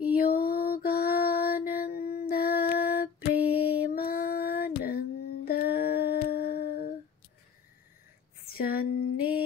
योगानन्द प्रेमानन्द सन्ने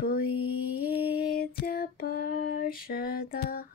बुये च पार्षदः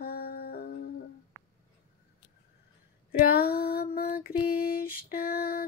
रामकृष्ण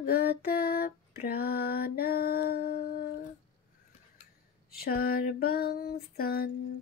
गतप्राण सर्वं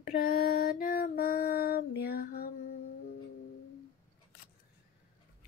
प्रणमाम्यहम्।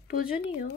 পূজনীয়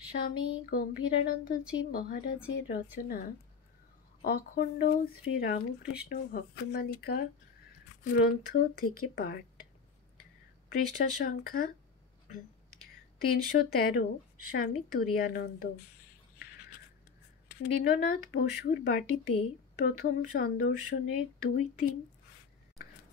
স্বামী গম্ভীরানন্দজি মহারাজের রচনা অখণ্ড শ্রী রামকৃষ্ণ ভক্তমালিকা গ্রন্থ থেকে পাঠ, পৃষ্ঠা সংখ্যা 313। স্বামী তুরীয়ানন্দ। দীননাথ বসুর বাটিতে প্রথম সন্দর্শনের 2-3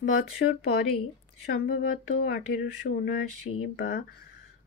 বৎসর পরে, সম্ভবত 1879 বা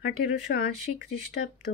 1880 খ্রিস্টাব্দ,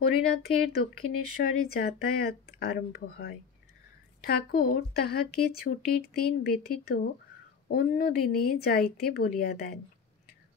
হরিনাথের দক্ষিণেশ্বরে যাতায়াত আরম্ভ হয়। ঠাকুর তাহাকে ছুটির দিন ব্যতীত অন্য দিনে যাইতে বলিয়া দেন।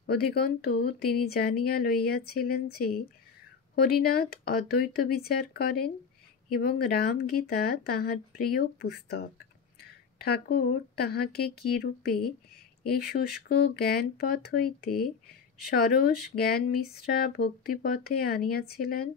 অধিকন্তু তিনি জানিয়া লইয়াছিলেন যে হরিনাথ অদ্বৈত বিচার করেন এবং রামগীতা তাহার প্রিয় পুস্তক। ঠাকুর তাহাকে কিরূপে এই শুষ্ক জ্ঞানপথ হইতে সরস জ্ঞান মিশ্রা ভক্তিপথে আনিয়াছিলেন,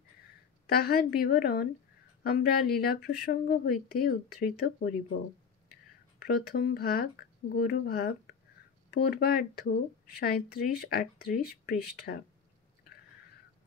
তাহার বিবরণ আমরা লীলাপ্রসঙ্গ হইতে উদ্ধৃত করিব। প্রথম ভাগ, গুরুভাব, পূর্বার্ধ, 37-38 পৃষ্ঠা।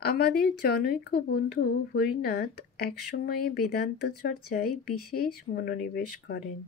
আমাদের জনৈক বন্ধু হরিনাথ একসময়ে বেদান্ত চর্চায় বিশেষ মনোনিবেশ করেন।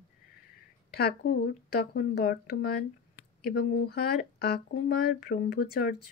ঠাকুর তখন বর্তমান এবং উহার আকুমার ব্রহ্মচর্য,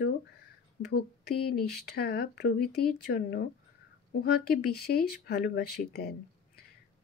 ভক্তি, নিষ্ঠা প্রভৃতির জন্য উহাকে বিশেষ ভালোবাসিতেন।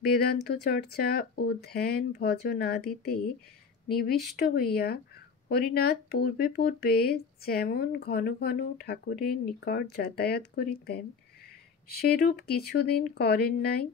বেদান্ত চর্চা ও ধ্যান ভজন আদিতে নিবিষ্ট হইয়া হরিনাথ পূর্বে পূর্বে যেমন ঘন ঘন ঠাকুরের নিকট যাতায়াত করিতেন, সেরূপ কিছুদিন করেন নাই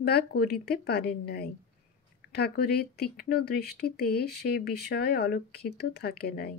বা করিতে পারেন নাই। ঠাকুরের তীক্ষ্ণ দৃষ্টিতে সে বিষয় অলক্ষিত থাকে নাই।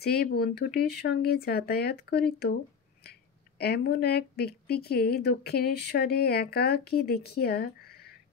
যে বন্ধুটির সঙ্গে যাতায়াত করিত, এমন এক ব্যক্তিকে দক্ষিণেশ্বরে একাকী দেখিয়া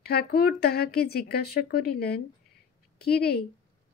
ঠাকুর তাহাকে জিজ্ঞাসা করিলেন, কি রে,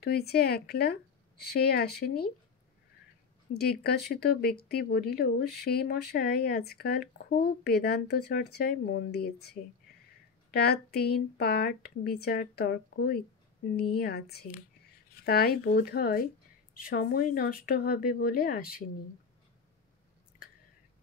তুই যে একলা, সে আসেনি? জিজ্ঞাসিত ব্যক্তি বলিল, সেই মশাই আজকাল খুব বেদান্ত চর্চায় মন দিয়েছে, রাত দিন পাঠ বিচার তর্ক নিয়ে আছে, তাই বোধ হয় সময় নষ্ট হবে বলে আসেনি।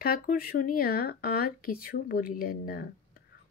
ঠাকুর শুনিয়া আর কিছু বলিলেন না।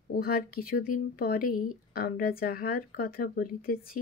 উহার কিছুদিন পরেই আমরা যাহার কথা বলিতেছি,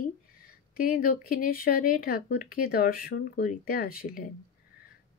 তিনি দক্ষিণেশ্বরে ঠাকুরকে দর্শন করিতে আসিলেন।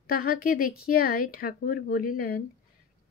তাহাকে দেখিয়াই ঠাকুর বলিলেন,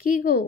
কি গো,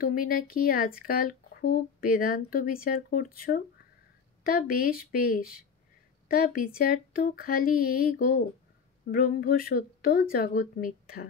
তুমি নাকি আজকাল খুব বেদান্ত বিচার করছ? তা বেশ বেশ, তা বিচার তো খালি এই গো, ব্রহ্ম সত্য জগৎ মিথ্যা,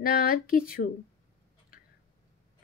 না আর কিছু?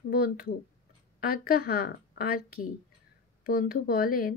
বন্ধু: আজ্ঞা হাঁ, আর কি? বন্ধু বলেন,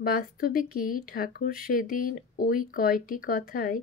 বাস্তবিকই ঠাকুর সেদিন ওই কয়টি কথায়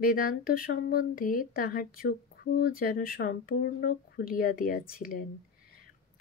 বেদান্ত সম্বন্ধে তাহার চক্ষু যেন সম্পূর্ণ খুলিয়া দিয়াছিলেন।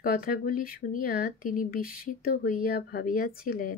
কথাগুলি শুনিয়া তিনি বিস্মিত হইয়া ভাবিয়াছিলেন,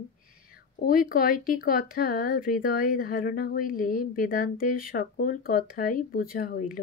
ওই কয়টি কথা হৃদয়ে ধারণা হইলে বেদান্তের সকল কথাই বুঝা হইল।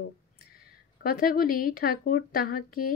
কথাগুলি ঠাকুর তাহাকে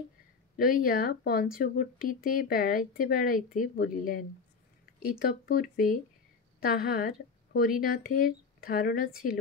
লইয়া পঞ্চবটীতে বেড়াইতে বেড়াইতে বলিলেন। ইতঃপূর্বে তাহার হরিনাথের ধারণা ছিল,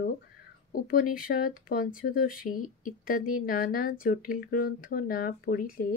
উপনিষদ, পঞ্চদশী ইত্যাদি নানা জটিল গ্রন্থ না পড়িলে,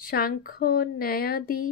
সাংখ্য ন্যায়াদি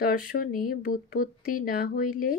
দর্শনে ব্যুৎপত্তি না হইলে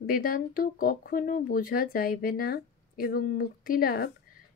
বেদান্ত কখনো বুঝা যাইবে না এবং মুক্তিলাভ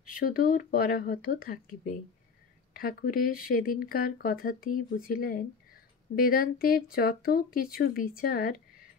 সুদূর পরাহত থাকিবে। ঠাকুরের সেদিনকার কথাতেই বুঝিলেন, বেদান্তের যত কিছু বিচার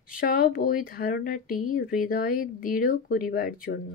সব ওই ধারণাটি হৃদয়ে দৃঢ় করিবার জন্য।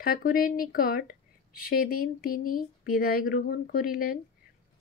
ঠাকুরের নিকট সেদিন তিনি বিদায় গ্রহণ করিলেন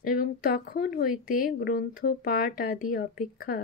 এবং তখন হইতে গ্রন্থ পাঠ আদি অপেক্ষা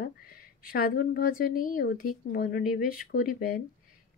সাধন ভজনেই অধিক মনোনিবেশ করিবেন,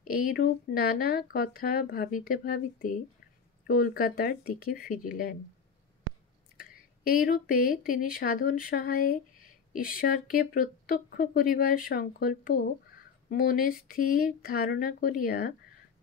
এইরূপ নানা কথা ভাবিতে ভাবিতে কলকাতার দিকে ফিরিলেন। এইরূপে তিনি সাধন সহায়ে ঈশ্বরকে প্রত্যক্ষ করিবার সংকল্প মনে স্থির ধারণা করিয়া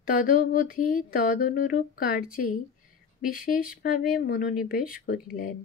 তদবধি তদনুরূপ কার্যেই বিশেষভাবে মনোনিবেশ করিলেন।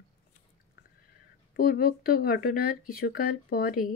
পূর্বোক্ত ঘটনার কিছুকাল পরে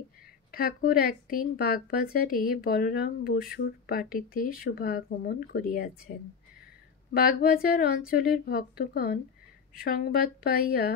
ঠাকুর একদিন বাগবাজারে বলরাম বসুর পার্টিতে শুভাগমন করিয়াছেন। বাগবাজার অঞ্চলের ভক্তগণ সংবাদ পাইয়া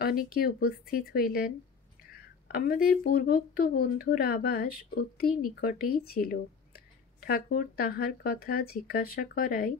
অনেকে উপস্থিত হইলেন। আমাদের পূর্বোক্ত বন্ধুর আবাস অতি নিকটেই ছিল। ঠাকুর তাহার কথা জিজ্ঞাসা করায়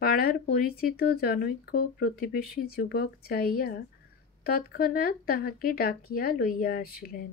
পাড়ার পরিচিত জনৈক প্রতিবেশী যুবক যাইয়া তৎক্ষণাৎ তাহাকে ডাকিয়া লইয়া আসিলেন।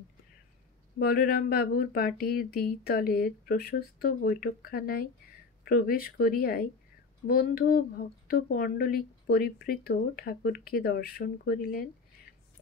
বলরামবাবুর পার্টির দ্বিতলের প্রশস্ত বৈঠকখানায় প্রবেশ করিয়াই বন্ধু ভক্তমণ্ডলী পরিবৃত ঠাকুরকে দর্শন করিলেন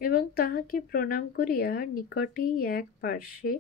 এবং তাহাকে প্রণাম করিয়া নিকটেই এক পার্শ্বে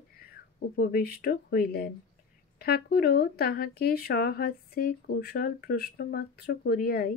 উপবিষ্ট হইলেন। ঠাকুরও তাহাকে সহাস্যে কুশল প্রশ্নমাত্র করিয়াই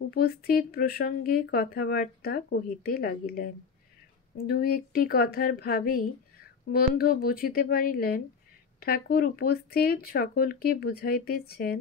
উপস্থিত প্রসঙ্গে কথাবার্তা কহিতে লাগিলেন। দুই একটি কথার ভাবেই বন্ধু বুঝিতে পারিলেন ঠাকুর উপস্থিত সকলকে বুঝাইতেছেন,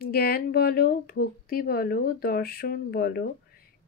জ্ঞান বলো, ভক্তি বলো, দর্শন বলো,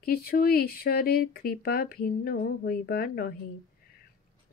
কিছুই ঈশ্বরের কৃপা ভিন্ন হইবার নহে।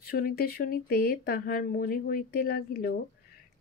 শুনিতে শুনিতে তাহার মনে হইতে লাগিল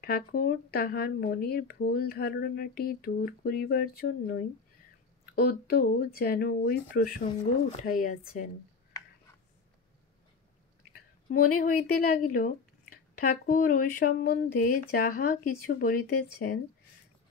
ঠাকুর তাহার মনের ভুল ধারণাটি দূর করিবার জন্যই অদ্য যেন ওই প্রসঙ্গ উঠাইয়াছেন। মনে হইতে লাগিল ঠাকুর ওই সম্বন্ধে যাহা কিছু বলিতেছেন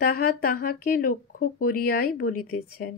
তাহা তাহাকে লক্ষ্য করিয়াই বলিতেছেন।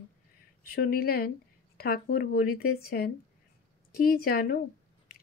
শুনিলেন ঠাকুর বলিতেছেন, কি জানো,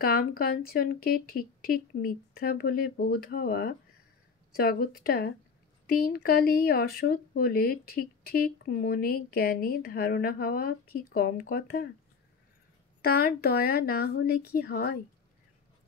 কাম কাঞ্চনকে ঠিক ঠিক মিথ্যা বলে বোধ হওয়া, জগৎটা তিন কালই অসৎ বলে ঠিক ঠিক মনে জ্ঞানে ধারণা হওয়া কি কম কথা? তার দয়া না হলে কি হয়?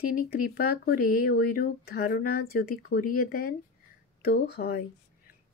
তিনি কৃপা করে ওইরূপ ধারণা যদি করিয়ে দেন তো হয়,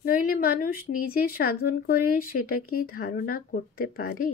নইলে মানুষ নিজে সাধন করে সেটা কি ধারণা করতে পারে?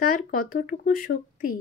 তার কতটুকু শক্তি,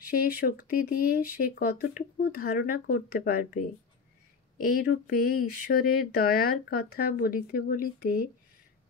সেই শক্তি দিয়ে সে কতটুকু ধারণা করতে পারবে? এইরূপে ঈশ্বরের দয়ার কথা বলিতে বলিতে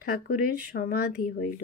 ঠাকুরের সমাধি হইল।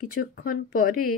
কিছুক্ষণ পরে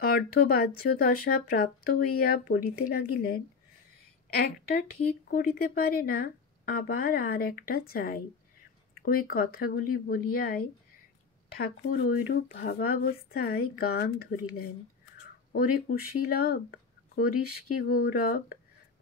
অর্ধবাহ্যদশা প্রাপ্ত হইয়া বলিতে লাগিলেন, একটা ঠিক করিতে পারে না, আবার আর একটা চাই। ওই কথাগুলি বলিয়াই ঠাকুর ঐরূপ ভাবাবস্থায় গান ধরিলেন। ওরে কুশীলব, করিস কি গৌরব,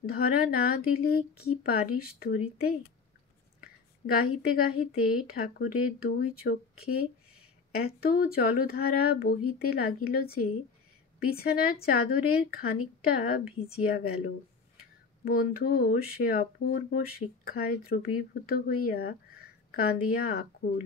ধরা না দিলে কি পারিস ধরিতে? গাহিতে গাহিতে ঠাকুরের দুই চক্ষে এত জলধারা বহিতে লাগিল যে বিছানার চাদরের খানিকটা ভিজিয়া গেল। বন্ধুও সে অপূর্ব শিক্ষায় দ্রবীভূত হইয়া কাঁদিয়া আকুল।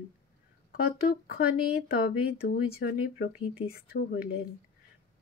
কতক্ষণে তবে দুইজনে প্রকৃতিস্থ হইলেন।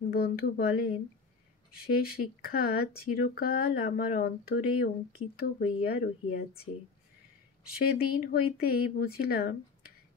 বন্ধু বলেন, সে শিক্ষা চিরকাল আমার অন্তরে অঙ্কিত হইয়া রহিয়াছে। সেদিন হইতেই বুঝিলাম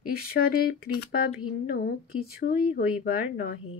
ঈশ্বরের কৃপা ভিন্ন কিছুই হইবার নহে।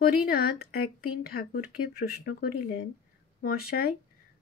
হরিনাথ একদিন ঠাকুরকে প্রশ্ন করিলেন, মশাই,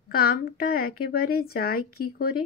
কামটা একেবারে যায় কি করে?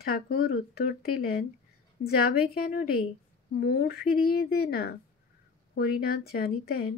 ঠাকুর উত্তর দিলেন, যাবে কেন রে, মোড় ফিরিয়ে দে না। হরিনাথ জানিতেন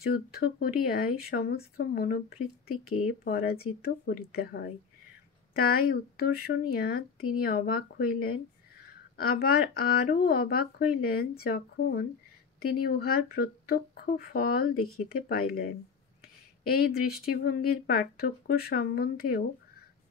যুদ্ধ করিয়াই সমস্ত মনোবৃত্তিকে পরাজিত করিতে হয়। তাই উত্তর শুনিয়া তিনি অবাক হইলেন। আবার আরও অবাক হইলেন যখন তিনি উহার প্রত্যক্ষ ফল দেখিতে পাইলেন। এই দৃষ্টিভঙ্গির পার্থক্য সম্বন্ধেও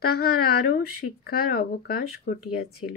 তাহার আরও শিক্ষার অবকাশ ঘটিয়াছিল।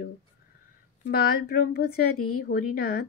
বাল ব্রহ্মচারী হরিনাথ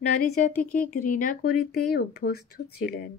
নারীজাতিকে ঘৃণা করিতে অভ্যস্ত ছিলেন।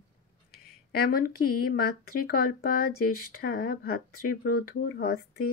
এমনকি মাতৃকল্পা জ্যেষ্ঠা ভাতৃবধূর হস্তে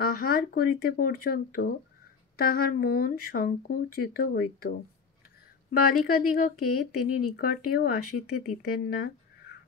আহার করিতে পর্যন্ত তাহার মন সংকুচিত হইত। বালিকাদিগকে তিনি নিকটেও আসিতে দিতেন না।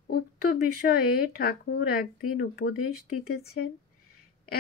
উক্ত বিষয়ে ঠাকুর একদিন উপদেশ দিতেছেন।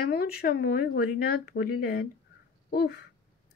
এমন সময় হরিনাথ বলিলেন, উফ,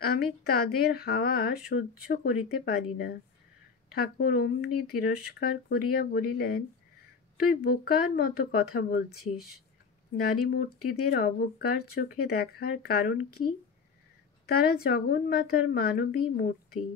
আমি তাদের হাওয়া সহ্য করিতে পারি না। ঠাকুর অমনি তিরস্কার করিয়া বলিলেন, তুই বোকার মতো কথা বলছিস। নারী মূর্তিদের অবজ্ঞার চোখে দেখার কারণ কি? তারা জগন্মাতার মানবী মূর্তি।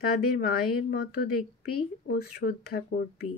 তাদের মায়ের মতো দেখবি ও শ্রদ্ধা করবি।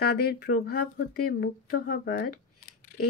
তাদের প্রভাব হতে মুক্ত হবার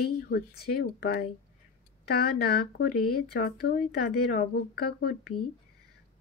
এই হচ্ছে উপায়। তা না করে যতই তাদের অবজ্ঞা করবি,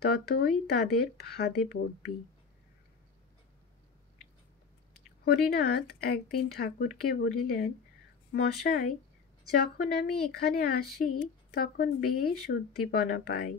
ততই তাদের ফাঁদে পড়বি। হরিনাথ একদিন ঠাকুরকে বলিলেন, মশাই, যখন আমি এখানে আসি তখন বেশ উদ্দীপনা পাই,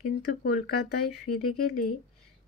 কিন্তু কলকাতায় ফিরে গেলে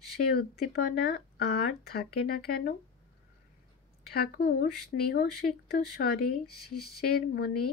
সে উদ্দীপনা আর থাকে না কেন? ঠাকুর স্নেহসিক্ত স্বরে শিষ্যের মনে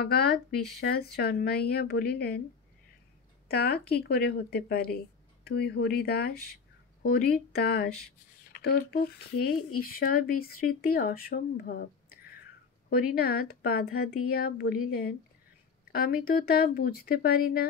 অগাধ বিশ্বাস জন্মাইয়া বলিলেন, তা কি করে হতে পারে? তুই হরিদাস, হরির দাস, তোর পক্ষে ঈশ্বর বিস্মৃতি অসম্ভব। হরিনাথ বাধা দিয়া বলিলেন, আমি তো তা বুঝতে পারি না।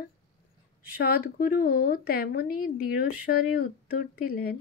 সদ্গুরুও তেমনি দৃঢ়স্বরে উত্তর দিলেন,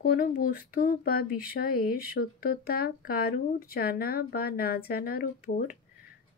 কোনো বস্তু বা বিষয়ের সত্যতা কারুর জানা বা না জানার উপর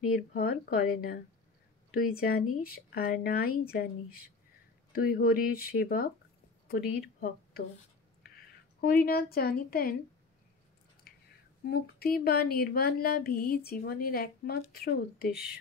নির্ভর করে না। তুই জানিস আর নাই জানিস, তুই হরির সেবক, হরির ভক্ত। হরিনাথ জানিতেন মুক্তি বা নির্বাণ লাভই জীবনের একমাত্র উদ্দেশ্য।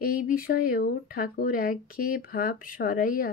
এই বিষয়েও ঠাকুর একঘেয়ে ভাব সরাইয়া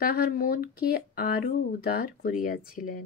তাহার মনকে আরও উদার করিয়াছিলেন।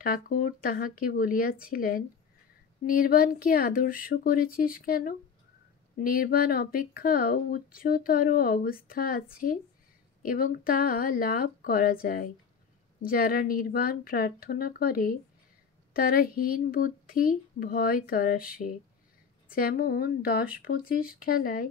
ঠাকুর তাহাকে বলিয়াছিলেন, নির্বাণকে আদর্শ করেছিস কেন? নির্বাণ অপেক্ষাও উচ্চতর অবস্থা আছে এবং তা লাভ করা যায়। যারা নির্বাণ প্রার্থনা করে তারা হীন বুদ্ধি, ভয় তরাসে। যেমন 10-25 খেলায়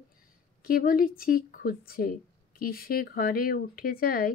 কেবলই চিক খুঁজছে, কিসে ঘরে উঠে যায়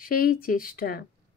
সেই চেষ্টা।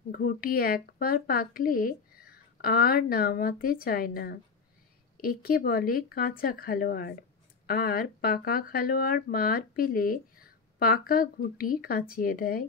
ঘুঁটি একবার পাকলে আর নামাতে চায় না। একে বলে কাঁচা খেলোয়াড়। আর পাকা খেলোয়াড় মার পেলে পাকা ঘুঁটি কাঁচিয়ে দেয়।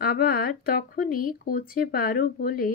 আবার তখনই কোচে 12 বলে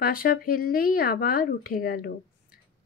পাশা ফেললেই আবার উঠে গেল।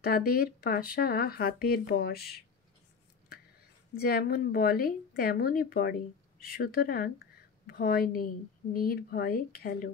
তাদের পাশা হাতের বশ, যেমন বলে তেমনই পড়ে। সুতরাং ভয় নেই, নির্ভয়ে খেলো।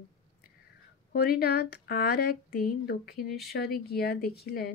হরিনাথ আর একদিন দক্ষিণেশ্বরে গিয়া দেখিলেন,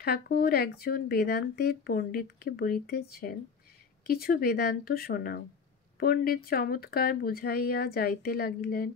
ঠাকুর একজন বেদান্তের পণ্ডিতকে বলিতেছেন, কিছু বেদান্ত শোনাও। পণ্ডিত চমৎকার বুঝাইয়া যাইতে লাগিলেন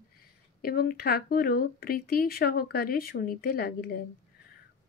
এবং ঠাকুরও প্রীতি সহকারে শুনিতে লাগিলেন।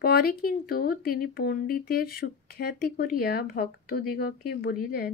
পরে কিন্তু তিনি পণ্ডিতের সুখ্যাতি করিয়া ভক্তদিগকে বলিলেন,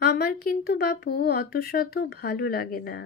আমার কিন্তু বাপু অত শত ভালো লাগে না।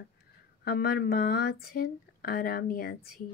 আমার মা আছেন আর আমি আছি।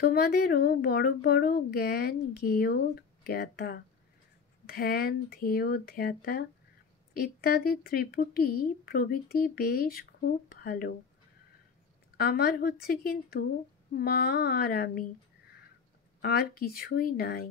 তোমাদেরও বড় বড় জ্ঞান জ্ঞেয় জ্ঞাতা, ধ্যান ধেয় ধ্যাতা ইত্যাদি ত্রিপুটি প্রভৃতি বেশ খুব ভালো। আমার হচ্ছে কিন্তু মা আর আমি, আর কিছুই নাই।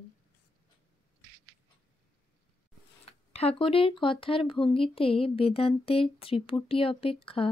ঠাকুরের কথার ভঙ্গিতে বেদান্তের ত্রিপুটি অপেক্ষা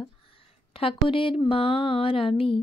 ঠাকুরের মা আর আমি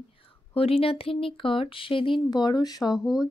হরিনাথের নিকট সেদিন বড় সহজ,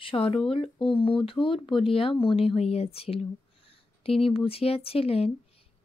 সরল ও মধুর বলিয়া মনে হইয়াছিল। তিনি বুঝিয়াছিলেন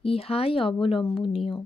ইহাই অবলম্বনীয়।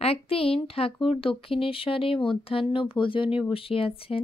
একদিন ঠাকুর দক্ষিণেশ্বরে মধ্যাহ্ন ভোজনে বসিয়াছেন।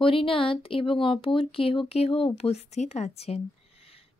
হরিনাথ এবং অপর কেহ কেহ উপস্থিত আছেন।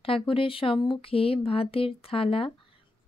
ঠাকুরের সম্মুখে ভাতের থালা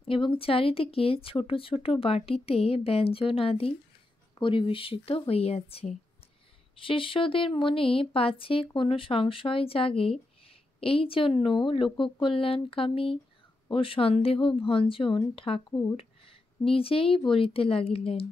এবং চারিদিকে ছোট ছোট বাটিতে ব্যঞ্জন আদি পরিবেশিত হইয়াছে। শিষ্যদের মনে পাছে কোনো সংশয় জাগে, এই জন্য লোককল্যাণকামী ও সন্দেহভঞ্জন ঠাকুর নিজেই বলিতে লাগিলেন,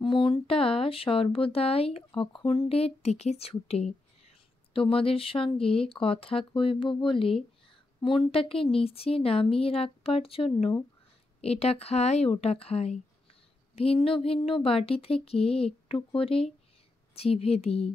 মনটা সর্বদাই অখণ্ডের দিকে ছুটে। তোমাদের সঙ্গে কথা কইব বলে মনটাকে নিচে নামিয়ে রাখবার জন্য এটা খাই ওটা খাই, ভিন্ন ভিন্ন বাটি থেকে একটু করে জিভে দিই।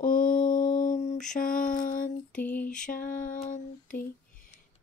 ওম শান্তি শান্তি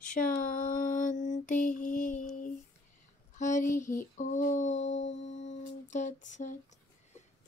शान्तिः। हरिः ॐ तत्सत्।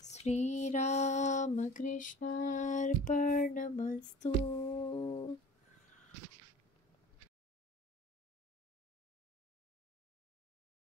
श्रीरामकृष्णार्पणमस्तु।